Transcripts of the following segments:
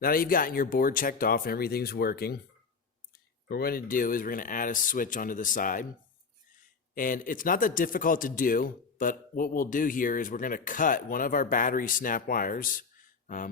Now that you've gotten your board checked off and everything's working, what we're going to do is we're going to add a switch onto the side. And it's not that difficult to do, but what we'll do here is we're going to cut one of our battery snap wires.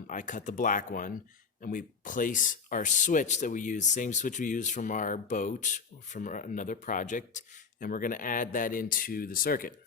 I cut the black one, and we place our switch that we use, same switch we use from our boat, from another project, and we're going to add that into the circuit.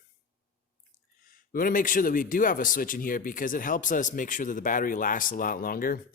We want to make sure that we do have a switch in here because it helps us make sure that the battery lasts a lot longer.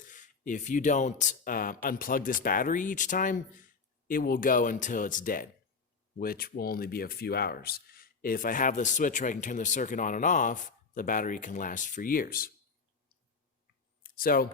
If you don't unplug this battery each time, it will go until it's dead, which will only be a few hours. If I have the switch where I can turn the circuit on and off, the battery can last for years. So,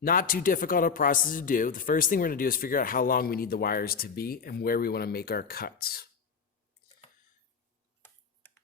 not too difficult a process to do. The first thing we're going to do is figure out how long we need the wires to be and where we want to make our cuts.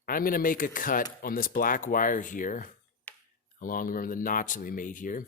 I'm going to make a cut on this black wire here, along, remember the notch that we made here.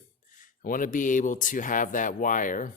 I want to be able to have that wire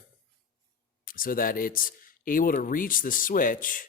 so that it's able to reach the switch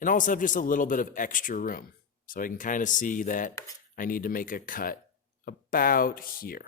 and also have just a little bit of extra room. So I can kind of see that I need to make a cut about here.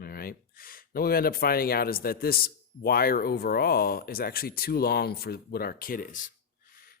All right. Then what we end up finding out is that this wire overall is actually too long for what our kit is.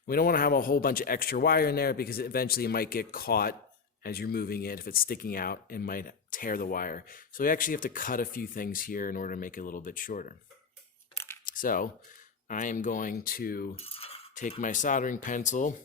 We don't want to have a whole bunch of extra wire in there because eventually it might get caught as you're moving it. If it's sticking out, it might tear the wire. So we actually have to cut a few things here in order to make it a little bit shorter. So I am going to take my soldering pencil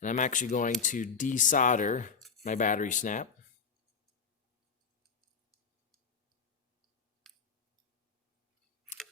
and I'm actually going to desolder my battery snap.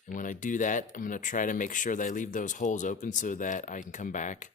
And when I do that, I'm going to try to make sure that I leave those holes open so that I can come back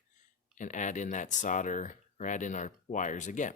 and add in that solder or add in our wires again.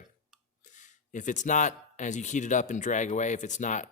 If it's not, as you heat it up and drag away, if it's not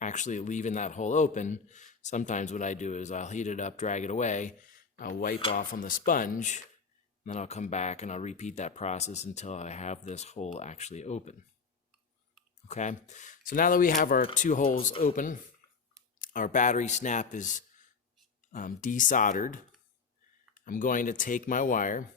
actually leaving that hole open, sometimes what I do is I'll heat it up, drag it away, I'll wipe off on the sponge, and then I'll come back and I'll repeat that process until I have this hole actually open. Okay, so now that we have our two holes open, our battery snap is desoldered. I'm going to take my wire,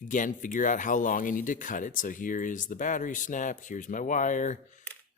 again, figure out how long I need to cut it. So here is the battery snap, here's my wire.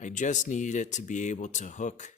I just need it to be able to hook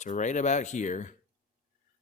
to right about here.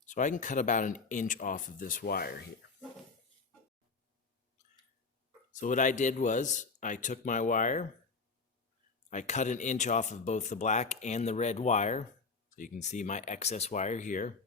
So I can cut about 1 inch off of this wire here. So what I did was I took my wire, I cut 1 inch off of both the black and the red wire. So you can see my excess wire here.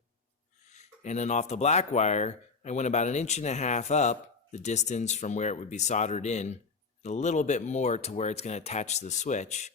And then off the black wire, I went about 1.5 inches up the distance from where it would be soldered in, a little bit more to where it's going to attach to the switch.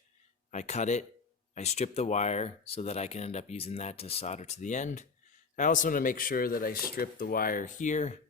I cut it, I stripped the wire so that I can end up using that to solder to the end. I also want to make sure that I strip the wire here,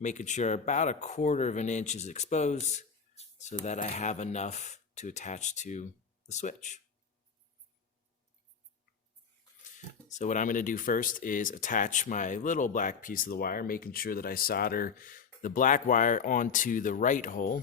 making sure about 1/4 inch is exposed so that I have enough to attach to the switch. So what I'm going to do first is attach my little black piece of the wire, making sure that I solder the black wire onto the right hole.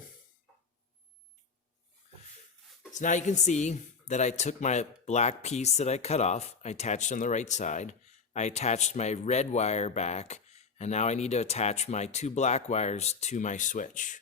So now you can see that I took my black piece that I cut off, I attached on the right side, I attached my red wire back, and now I need to attach my 2 black wires to my switch.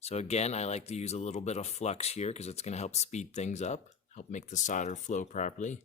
So again, I like to use a little bit of flux here because it's going to help speed things up, help make the solder flow properly.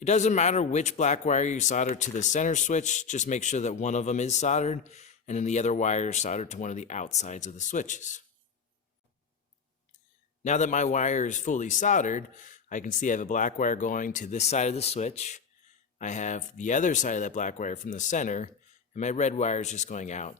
It doesn't matter which black wire you solder to the center switch, just make sure that one of them is soldered and then the other wire is soldered to one of the outsides of the switches. Now that my wire is fully soldered, I can see I have a black wire going to this side of the switch. I have the other side of that black wire from the center, and my red wire is just going out.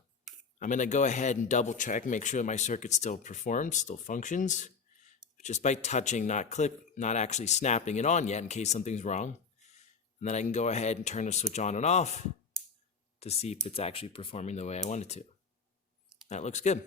I'm going to go ahead and double check, make sure my circuit still performs, still functions, just by touching, not actually snapping it on yet in case something's wrong. And then I can go ahead and turn the switch on and off to see if it's actually performing the way I want it to. That looks good.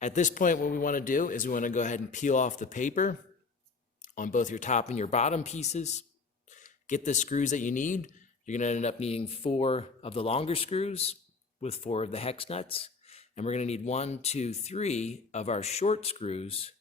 At this point, what we want to do is we want to go ahead and peel off the paper on both your top and your bottom pieces. Get the screws that you need. You're going to end up needing 4 of the longer screws with 4 of the hex nuts. And we're going to need 1, 2, 3 of our short screws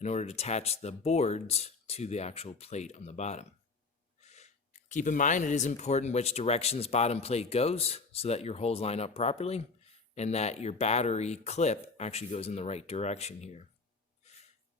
in order to attach the boards to the actual plate on the bottom. Keep in mind, it is important which direction this bottom plate goes so that your holes line up properly and that your battery clip actually goes in the right direction here.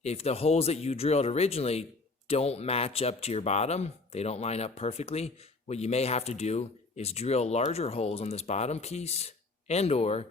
If the holes that you drilled originally don't match up to your bottom, they don't line up perfectly, what you may have to do is drill larger holes on this bottom piece and or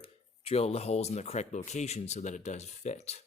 drill the holes in the correct location so that it does fit.